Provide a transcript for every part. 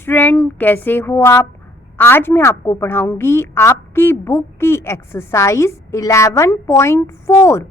Friend, कैसे हो आप। आज मैं आपको पढ़ाऊंगी आपकी बुक की एक्सरसाइज 11.4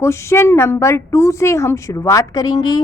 क्वेश्चन नंबर 2 से हम शुरुआत करेंगे।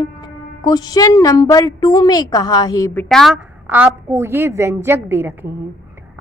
क्वेश्चन नंबर 2 में कहा है बेटा, आपको ये व्यंजक दे रखे हैं,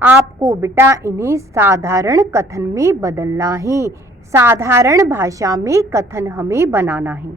आपको बेटा इन्हें साधारण कथन में बदलना है। साधारण भाषा में कथन हमें बनाना है।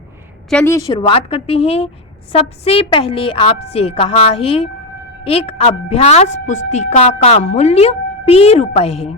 चलिए शुरुआत करते हैं। सबसे पहले आपसे कहा है एक अभ्यास पुस्तिका का मूल्य ₹P है।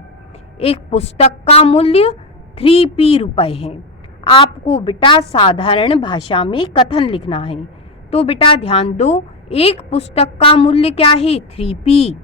एक पुस्तक का मूल्य 3 है। आपको बेटा साधारण भाषा में कथन लिखना है। तो बेटा ध्यान दो, एक पुस्तक का मूल्य क्या है? 3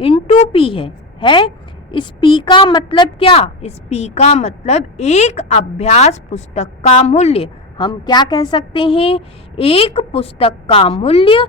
into P है। इस P का मतलब क्या? इस P का मतलब एक अभ्यास पुस्तक का मूल्य। हम क्या कह सकते हैं? एक पुस्तक का मूल्य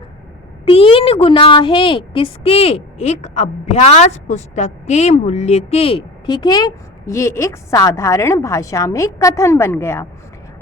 3 गुना है किसके? एक अभ्यास पुस्तक के मूल्य के। ठीक है, ये एक साधारण भाषा में कथन बन गया।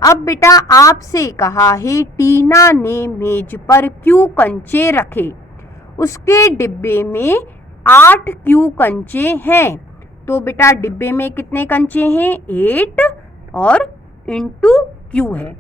अब बेटा आपसे कहा है टीना ने मेज पर क्यों कंचे रखे? उसके डिब्बे में 8 क्यों कंचे हैं। तो बेटा डिब्बे में कितने कंचे हैं? 8 और इंटू क्यू है।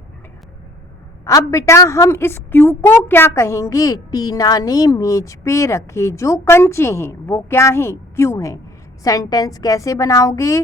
अब बेटा हम इस क्यू को क्या कहेंगे? टीना ने मेज पे रखे जो कंचे हैं वो क्या हैं? क्यू हैं। सेंटेंस कैसे बनाओगे?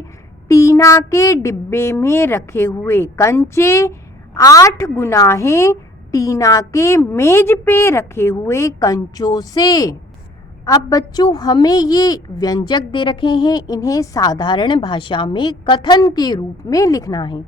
टीना के डिब्बे में रखे हुए कंचे 8 गुना हैं टीना के मेज पे रखे हुए कंचों से। अब बच्चों हमें ये व्यंजक दे रखे हैं, इन्हें साधारण भाषा में कथन के रूप में लिखना है।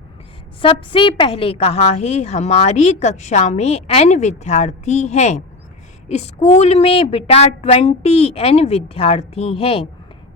सबसे पहले कहा है हमारी कक्षा में n विद्यार्थी हैं। स्कूल में बेटा 20 विद्यार्थी हैं।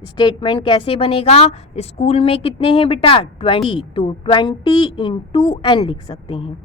स्टेटमेंट कैसे बनेगा? स्कूल में कितने हैं बेटा? 20, तो 20 into n लिख सकते हैं।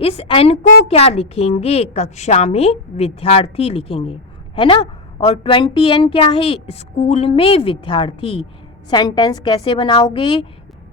इस n को क्या लिखेंगे? कक्षा में विद्यार्थी लिखेंगे, है ना। और 20n क्या है? स्कूल में विद्यार्थी। सेंटेंस कैसे बनाओगे?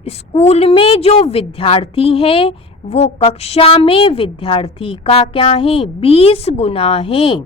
स्कूल में जो विद्यार्थी हैं वो कक्षा में विद्यार्थी का क्या है? 20 गुना है।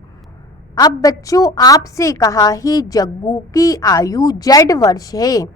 अब बच्चों आपसे कहा है जग्गू की आयु Z वर्ष है,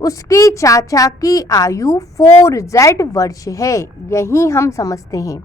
उसके चाचा की आयु 4Z वर्ष है। यही हम समझते हैं।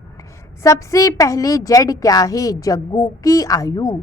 सबसे पहले Z क्या है? जग्गू की आयु।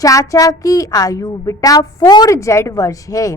चाचा की आयु बेटा 4Z वर्ष है।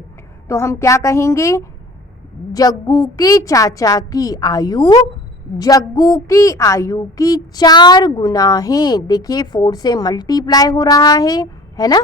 तो हम क्या कहेंगे? जग्गू के चाचा की आयु जग्गू की आयु की 4 गुना है। देखिए 4 से मल्टीप्लाई हो रहा है ना।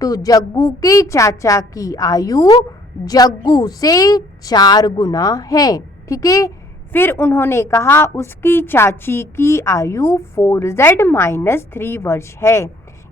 तो जग्गू के चाचा की आयु जग्गू से 4 गुना है। ठीक है। फिर उन्होंने कहा उसकी चाची की आयु 4Z-3 वर्ष है।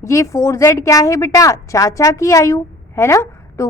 ये 4Z क्या है बेटा? चाचा की आयु, है ना। तो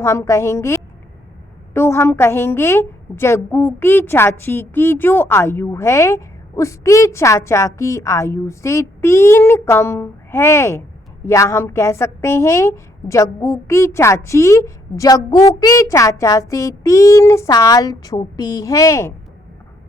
हम कहेंगे जग्गू की चाची की जो आयु है उसके चाचा की आयु से 3 कम है। या हम कह सकते हैं जग्गू की चाची जग्गू के चाचा से 3 साल छोटी है।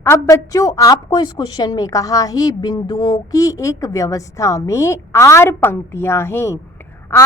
अब बच्चों आपको इस क्वेश्चन में कहा है बिंदुओं की एक व्यवस्था में R पंक्तियां हैं।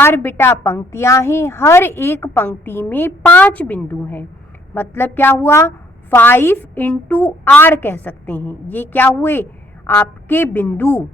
R बेटा पंक्तियां हैं, हर एक पंक्ति में 5 बिंदु हैं। मतलब क्या हुआ? 5 into R कह सकते हैं। ये क्या हुए? आपके बिंदु,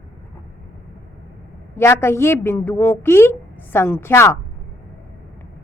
या कहिए बिंदुओं की संख्या।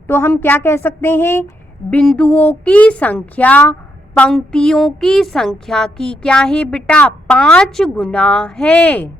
तो हम क्या कह सकते हैं? बिंदुओं की संख्या पंक्तियों की संख्या की क्या है बेटा? 5 गुना है।